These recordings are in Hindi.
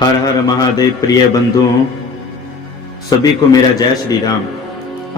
हर हर महादेव। प्रिय बंधुओं, सभी को मेरा जय श्री राम।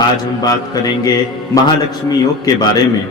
आज हम बात करेंगे महालक्ष्मी योग के बारे में।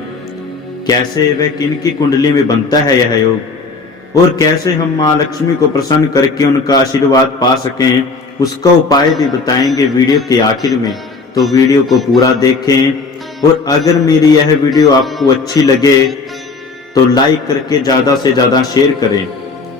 कैसे व किनकी कुंडली में बनता है यह योग और कैसे हम मां लक्ष्मी को प्रसन्न करके उनका आशीर्वाद पा सकें, उसका उपाय भी बताएंगे वीडियो के आखिर में। तो वीडियो को पूरा देखें और अगर मेरी यह वीडियो आपको अच्छी लगे तो लाइक करके ज्यादा से ज्यादा शेयर करें।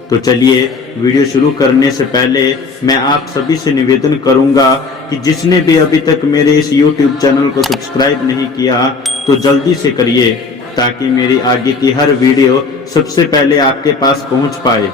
तो चलिए वीडियो शुरू करने से पहले मैं आप सभी से निवेदन करूंगा कि जिसने भी अभी तक मेरे इस YouTube चैनल को सब्सक्राइब नहीं किया तो जल्दी से करिए, ताकि मेरी आगे की हर वीडियो सबसे पहले आपके पास पहुंच पाए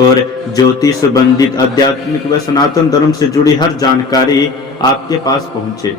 और ज्योतिष संबंधित आध्यात्मिक व सनातन धर्म से जुड़ी हर जानकारी आपके पास पहुंचे।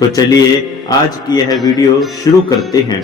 तो चलिए आज की यह वीडियो शुरू करते हैं।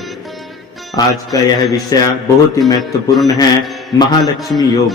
आज का यह विषय बहुत ही महत्वपूर्ण है, महालक्ष्मी योग।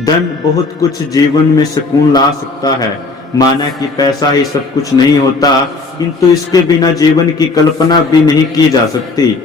धन बहुत कुछ जीवन में सुकून ला सकता है, माना कि पैसा ही सब कुछ नहीं होता, किंतु इसके बिना जीवन की कल्पना भी नहीं की जा सकती।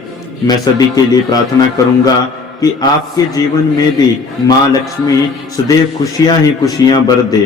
मैं सभी के लिए प्रार्थना करूंगा कि आपके जीवन में भी मां लक्ष्मी सदैव खुशियां ही खुशियां भर दे।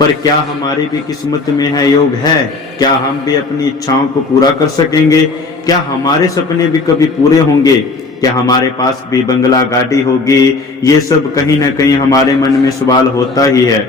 पर क्या हमारी भी किस्मत में है योग है? क्या हम भी अपनी इच्छाओं को पूरा कर सकेंगे? क्या हमारे सपने भी कभी पूरे होंगे? क्या हमारे पास भी बंगला गाड़ी होगी? ये सब कहीं ना कहीं हमारे मन में सवाल होता ही है।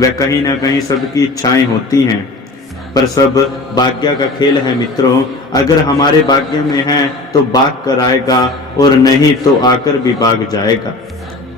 वह कहीं ना कहीं सबकी इच्छाएं होती हैं, पर सब भाग्य का खेल है मित्रों। अगर हमारे भाग्य में है तो भाग कर आएगा और नहीं तो आकर भी भाग जाएगा।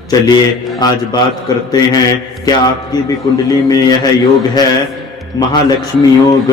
चलिए आज बात करते हैं, क्या आपकी भी कुंडली में यह योग है, महालक्ष्मी योग।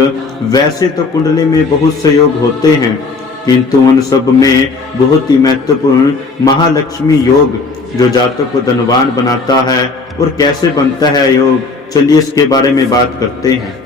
वैसे तो कुंडली में बहुत से योग होते हैं, किंतु उन सब में बहुत ही महत्वपूर्ण महालक्ष्मी योग जो जातक को धनवान बनाता है। और कैसे बनता है योग, चलिए इसके बारे में बात करते हैं।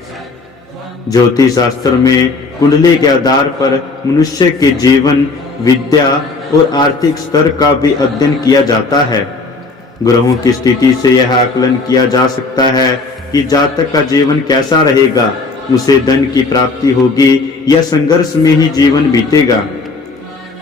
ज्योतिष शास्त्र में कुंडली के आधार पर मनुष्य के जीवन, विद्या और आर्थिक स्तर का भी अध्ययन किया जाता है। ग्रहों की स्थिति से यह आकलन किया जा सकता है कि जातक का जीवन कैसा रहेगा, उसे धन की प्राप्ति होगी या संघर्ष में ही जीवन बीतेगा।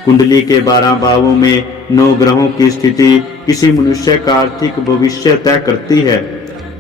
कुंडली के 12 भावों में 9 ग्रहों की स्थिति किसी मनुष्य का आर्थिक भविष्य तय करती है।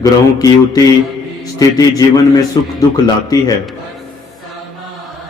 ग्रहों की युति स्थिति जीवन में सुख दुख लाती है।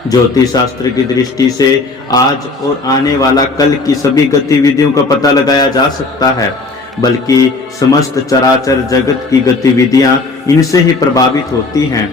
ज्योतिष शास्त्र की दृष्टि से आज और आने वाला कल की सभी गतिविधियों का पता लगाया जा सकता है, बल्कि समस्त चराचर जगत की गतिविधियां इनसे ही प्रभावित होती हैं।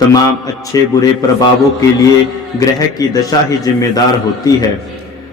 तमाम अच्छे बुरे प्रभावों के लिए ग्रह की दशा ही जिम्मेदार होती है।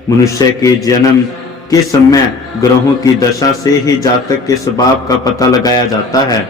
मनुष्य के जन्म के समय ग्रहों की दशा से ही जातक के स्वभाव का पता लगाया जाता है।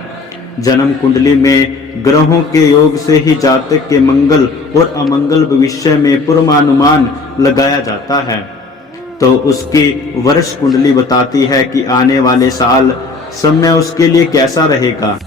जन्म कुंडली में ग्रहों के योग से ही जातक के मंगल और अमंगल भविष्य में पूर्वानुमान लगाया जाता है। तो उसकी वर्ष कुंडली बताती है कि आने वाले साल समय उसके लिए कैसा रहेगा।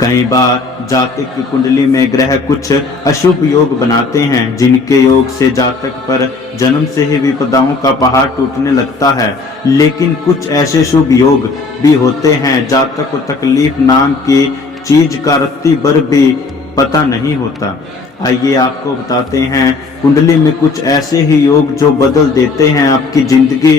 कई बार जातक की कुंडली में ग्रह कुछ अशुभ योग बनाते हैं, जिनके योग से जातक पर जन्म से ही विपदाओं का पहाड़ टूटने लगता है। लेकिन कुछ ऐसे शुभ योग भी होते हैं, जातक को तकलीफ नाम की चीज का रत्ती भर भी पता नहीं होता। आइए आपको बताते हैं कुंडली में कुछ ऐसे ही योग जो बदल देते हैं आपकी जिंदगी,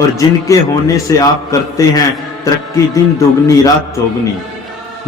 और जिनके होने से आप करते हैं तरक्की दिन दुगनी रात चौगनी।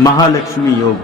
महालक्ष्मी योग,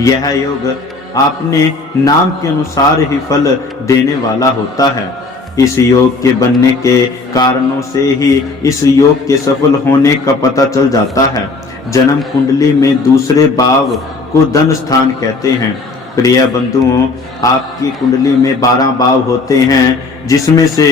यह योग आपने नाम के अनुसार ही फल देने वाला होता है। इस योग के बनने के कारणों से ही इस योग के सफल होने का पता चल जाता है। जन्म कुंडली में दूसरे भाव को धन स्थान कहते हैं। प्रिय बंधुओं, आपकी कुंडली में 12 भाव होते हैं, जिसमें से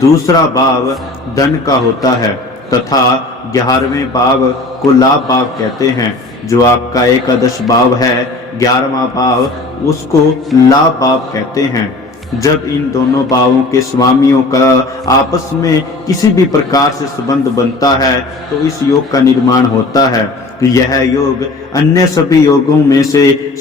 दूसरा भाव धन का होता है तथा 11वें भाव को लाभ भाव कहते हैं। जो आपका एकादश भाव है, 11वां भाव, उसको लाभ भाव कहते हैं। जब इन दोनों भावों के स्वामियों का आपस में किसी भी प्रकार से संबंध बनता है तो इस योग का निर्माण होता है। यह योग अन्य सभी योगों में से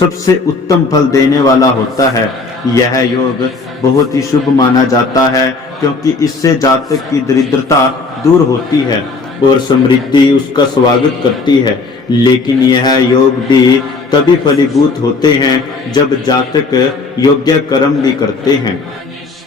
सबसे उत्तम फल देने वाला होता है। यह योग बहुत ही शुभ माना जाता है, क्योंकि इससे जातक की दरिद्रता दूर होती है और समृद्धि उसका स्वागत करती है। लेकिन यह योग भी तभी फलीभूत होते हैं जब जातक योग्य कर्म भी करते हैं।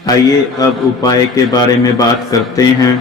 आइए अब उपाय के बारे में बात करते हैं।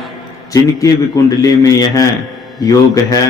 जिनकी भी कुंडली में यह योग है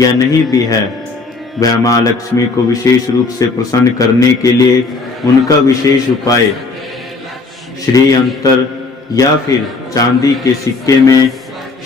या नहीं भी है, वह माँ लक्ष्मी को विशेष रूप से प्रसन्न करने के लिए उनका विशेष उपाय श्री अंतर या फिर चांदी के सिक्के में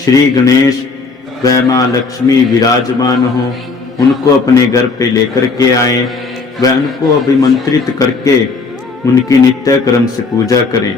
श्री गणेश व माँ लक्ष्मी विराजमान हो, उनको अपने घर पे लेकर के आए व उनको अभिमंत्रित करके उनकी नित्य क्रम से पूजा करें।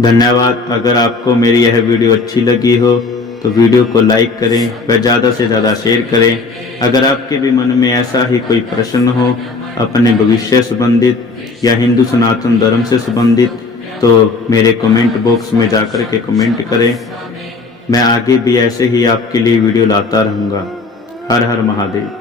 धन्यवाद। अगर आपको मेरी यह वीडियो अच्छी लगी हो तो वीडियो को लाइक करें व ज़्यादा से ज़्यादा शेयर करें। अगर आपके भी मन में ऐसा ही कोई प्रश्न हो अपने भविष्य संबंधित या हिंदू सनातन धर्म से संबंधित, तो मेरे कमेंट बॉक्स में जाकर के कमेंट करें। मैं आगे भी ऐसे ही आपके लिए वीडियो लाता रहूँगा। हर हर महादेव।